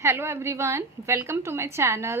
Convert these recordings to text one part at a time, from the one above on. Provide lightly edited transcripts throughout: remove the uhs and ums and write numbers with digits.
Hello everyone, welcome to my channel.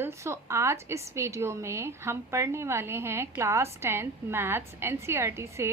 आज इस video में हम पढ़ने वाले हैं क्लास 10 मैथ्स एनसीईआरटी से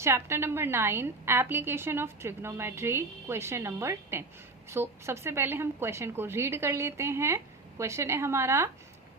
chapter number 9 application of trigonometry question number 10। सबसे पहले हम क्वेश्चन को रीड कर लेते हैं। क्वेश्चन है हमारा,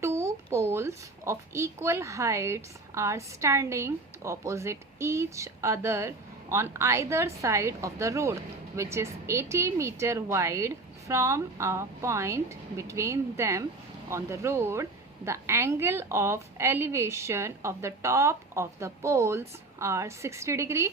two poles of equal heights are standing opposite each other on either side of the road which is 80 meter wide. From a point between them on the road, the angle of elevation of the top of the poles are 60 degree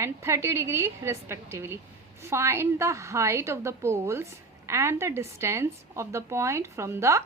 and 30 degree respectively. Find the height of the poles and the distance of the point from the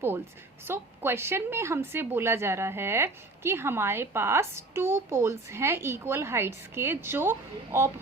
poles. Question में हमसे बोला जा रहा है कि हमारे पास two poles हैं इक्वल हाइट्स के, जो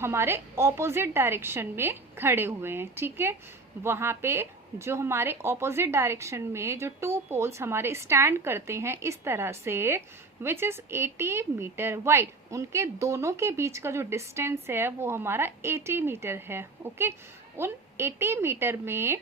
हमारे ऑपोजिट डायरेक्शन में खड़े हुए हैं। ठीक है, वहां पे जो हमारे ऑपोजिट डायरेक्शन में जो टू पोल्स हमारे स्टैंड करते हैं इस तरह से, विच इज 80 मीटर वाइड, उनके दोनों के बीच का जो डिस्टेंस है वो हमारा 80 मीटर है। ओके, उन 80 मीटर में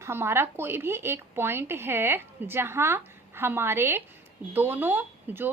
हमारा कोई भी एक पॉइंट है जहां हमारे दोनों जो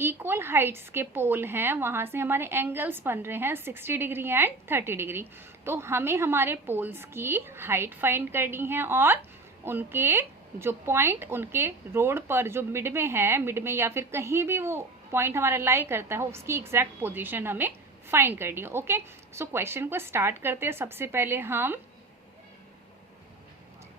इक्वल हाइट्स के पोल हैं वहां से हमारे एंगल्स बन रहे हैं 60 डिग्री एंड 30 डिग्री। तो हमें हमारे पोल्स की हाइट फाइंड करनी है और उनके जो पॉइंट उनके रोड पर जो मिड में या फिर कहीं भी वो पॉइंट हमारा लाई करता है उसकी एग्जैक्ट पोजीशन हमें फाइंड करनी है। ओके, क्वेश्चन को स्टार्ट करते हैं। सबसे पहले हम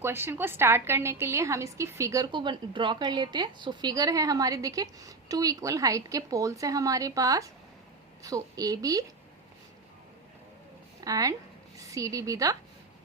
क्वेश्चन को स्टार्ट करने के लिए हम इसकी फिगर को ड्रॉ कर लेते हैं। फिगर है हमारी, देखिए टू इक्वल हाइट के पोल्स है हमारे पास। A B and C D be the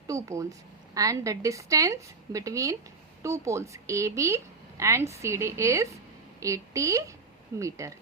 two poles and the distance between two poles A B and C D is 80 meter.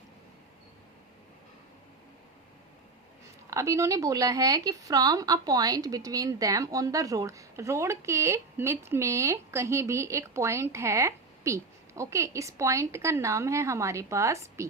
अब इन्होंने बोला है कि from a point between them on the road, road के mid में कहीं भी एक पॉइंट है P। ओके, इस पॉइंट का नाम है हमारे पास P।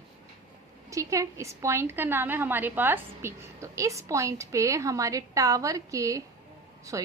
ठीक है, इस पॉइंट का नाम है हमारे पास P। तो इस पॉइंट पे हमारे टावर के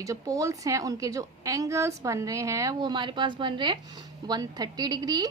जो पोल्स हैं उनके जो एंगल्स बन रहे हैं वो हमारे पास बन रहे हैं 130 डिग्री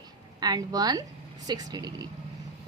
एंड 160 डिग्री।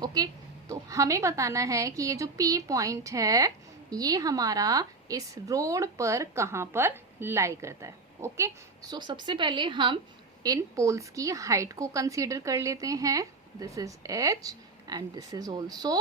ओके, तो हमें बताना है कि ये जो P पॉइंट है ये हमारा इस रोड पर कहाँ पर लाई करता है। ओके, सबसे पहले हम इन पोल्स की हाइट को कंसीडर कर लेते हैं। This is h and this is also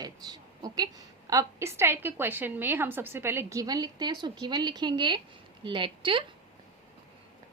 h। Okay, अब इस टाइप के क्वेश्चन में हम सबसे पहले गिवन लिखते हैं। गिवन लिखेंगे, let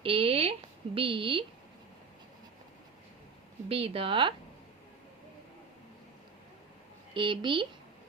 A B the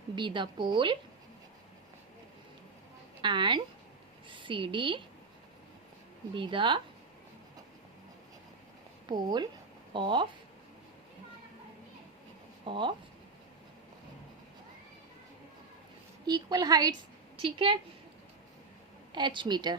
be the pole and CD be the pole of equal heights। ठीक है, h मीटर,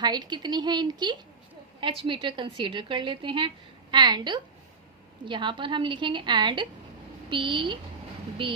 हाइट कितनी है इनकी, h मीटर कंसीडर कर लेते हैं। एंड यहाँ पर हम लिखेंगे and P B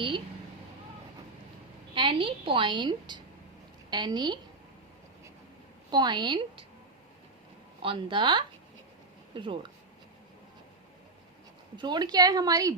any point on the road। Road क्या है हमारी,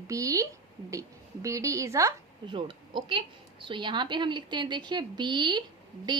BD is a road. Okay, यहाँ पे हम लिखते हैं, देखिए BD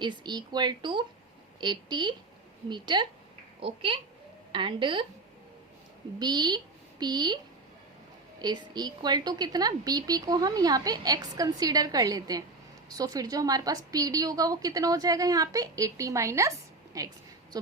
is equal to 80 metre. Okay, and BP is equal to कितना, BP को हम यहाँ पे x कंसीडर कर लेते हैं। फिर जो हमारे पास PD होगा वो कितना हो जाएगा यहाँ पे 80 minus x।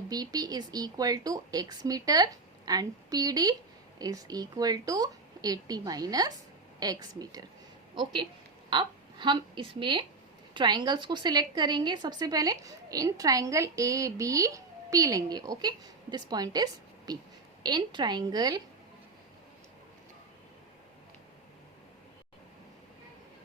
BP is equal to x meter and PD is equal to 80 minus x meter. Okay, अब हम इसमें ट्राइंगल्स को सिलेक्ट करेंगे। सबसे पहले इन ट्राइंगल ABP लेंगे। Okay, this point is P। In triangle,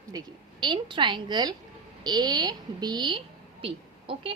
देखिए in triangle ABP। Okay,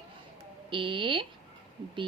ABP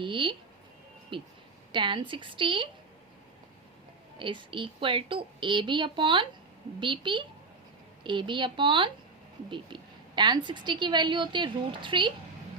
tan 60 is equal to AB upon BP, AB upon BP। tan 60 की वैल्यू होती है √3,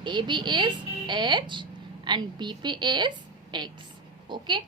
AB is h and B P is x. Okay,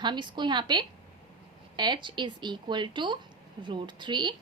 हम इसको यहाँ पे h is equal to √3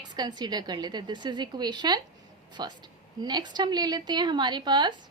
x consider कर लेते हैं. This is equation first. Next हम ले लेते हैं हमारे पास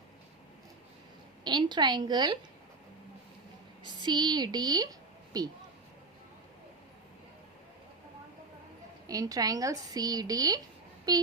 in triangle CDP. In triangle CDP.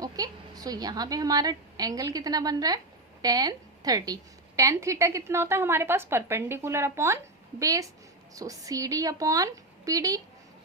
Okay, so यहाँ पे हमारा एंगल कितना बन रहा है? tan 30. tan थीटा कितना होता है हमारे पास? Perpendicular upon base. So CD upon PD.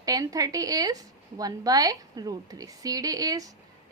tan 30 is 1/√3. CD is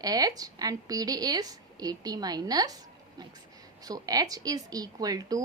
h and PD is 80 minus x. So h is equal to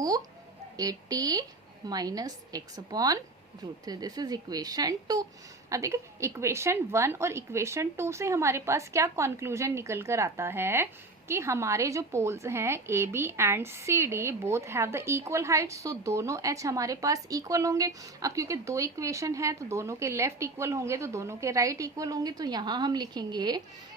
80 minus x upon √3. This is equation 2. अब देखिए equation 1 और equation 2 से हमारे पास क्या कंक्लूजन निकल कर आता है कि हमारे जो पोल्स हैं A B and C D both have the equal height. So दोनों एच हमारे पास इक्वल होंगे. अब क्योंकि दो इक्वेशन है तो दोनों के लेफ्ट इक्वल होंगे तो दोनों के राइट इक्वल होंगे. तो यहाँ हम लिखेंगे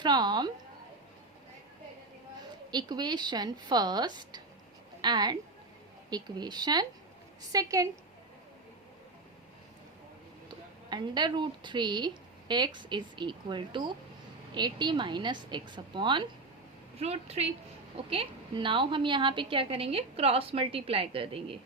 from equation first and equation second. तो √3 x is equal to 80 minus x upon √3. Okay, now हम यहाँ पे क्या करेंगे? क्रॉस मल्टीप्लाई कर देंगे.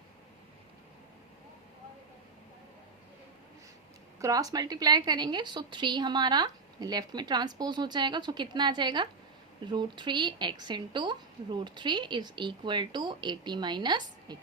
क्रॉस मल्टीप्लाई करेंगे सो 3 हमारा लेफ्ट में ट्रांसपोज हो जाएगा. सो कितना आ जाएगा? √3x into √3 is equal to 80 minus x.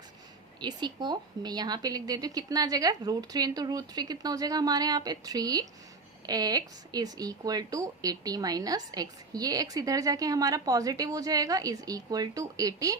इसी को मैं यहाँ पे लिख देती हूँ. कितना आ जाएगा? √3 इंटू √3 कितना हो जाएगा हमारे यहाँ पे? 3x is equal to 80 minus x. ये x इधर जाके हमारा पॉजिटिव हो जाएगा. Is equal to 80.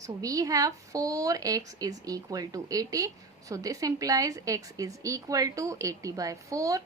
So we have 4x is equal to 80. So this implies x is equal to 80/4.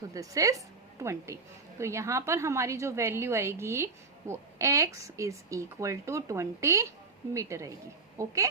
So this is 20. तो यहाँ पर हमारी जो वैल्यू आएगी वो x is equal to 20 metre आएगी. ओके,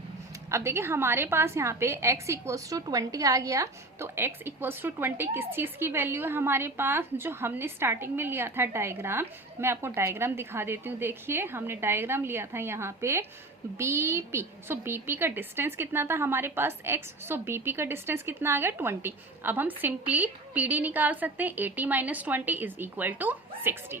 अब देखिए हमारे पास यहाँ पे x इक्वल्स टू 20 आ गया. तो x इक्वल्स टू 20 किस चीज़ की वैल्यू है हमारे पास? जो हमने स्टार्टिंग में लिया था डायग्राम. मैं आपको डायग्राम दिखा देती हूँ. देखिए हमने डायग्राम लिया था यहाँ पे BP. सो BP का डिस्टेंस कितना था हमारे पास? x. सो BP का डिस्टेंस कितना आ गया? 20. अब हम सिंपली PD निकाल सकते हैं. 80 minus 20 is equal to 60.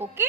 Okay,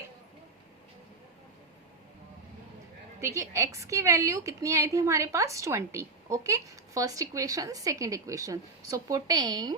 देखिए x की वैल्यू कितनी आई थी हमारे पास? 20. Okay, first equation second equation. So putting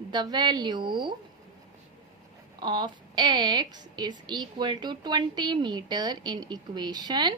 the value of x is equal to 20 metre in equation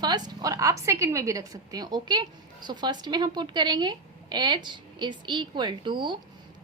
first, और आप सेकेंड में भी रख सकते हैं. ओके, सो फर्स्ट में हम पुट करेंगे h is equal to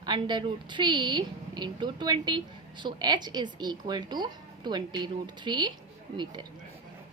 √3 into 20. So h is equal to 20√3 metre.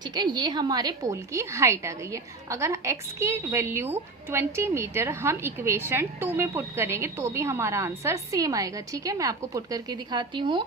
ठीक है, ये हमारे पोल की हाइट आ गई है. अगर x की वैल्यू 20 मीटर हम इक्वेशन 2 में पुट करेंगे तो भी हमारा आंसर सेम आएगा. ठीक है, मैं आपको पुट करके दिखाती हूँ.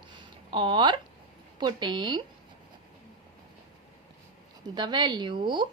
और putting the value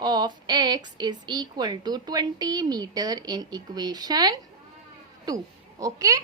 of x is equal to 20 metre in equation 2. Okay,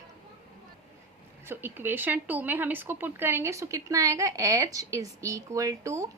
so equation 2 में हम इसको पुट करेंगे. सो कितना आएगा? h is equal to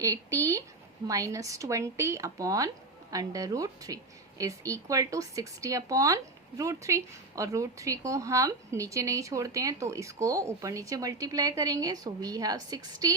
80 minus 20 upon √3 is equal to 60 upon √3. और √3 को हम नीचे नहीं छोड़ते हैं तो इसको ऊपर नीचे मल्टीप्लाई करेंगे. सो वी हैव 60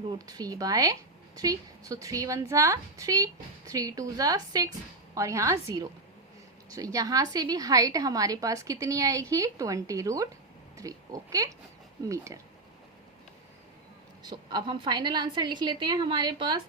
√3/3. सो 3 1 ज़ा 3, 3 2 ज़ा 6 और यहाँ 0. सो यहाँ से भी हाइट हमारे पास कितनी आएगी? 20√3. Okay, metre. सो अब हम फाइनल आंसर लिख लेते हैं हमारे पास.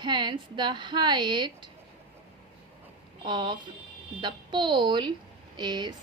hence the height of the pole is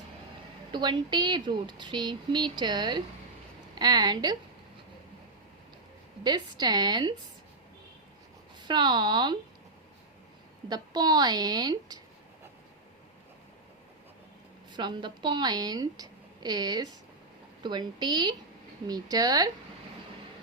20√3 meter and distance from the point is 20 meter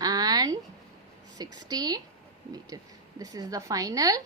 and 60 metre. This is the final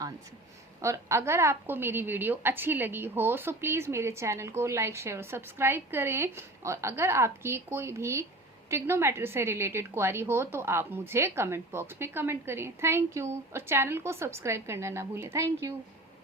answer. और अगर आपको मेरी वीडियो अच्छी लगी हो सो प्लीज़ मेरे चैनल को लाइक शेयर और सब्सक्राइब करें। और अगर आपकी कोई भी ट्रिग्नोमेट्री से रिलेटेड क्वारी हो तो आप मुझे कमेंट बॉक्स में कमेंट करें। Thank you. और चैनल को सब्सक्राइब करना ना भूलें। Thank you.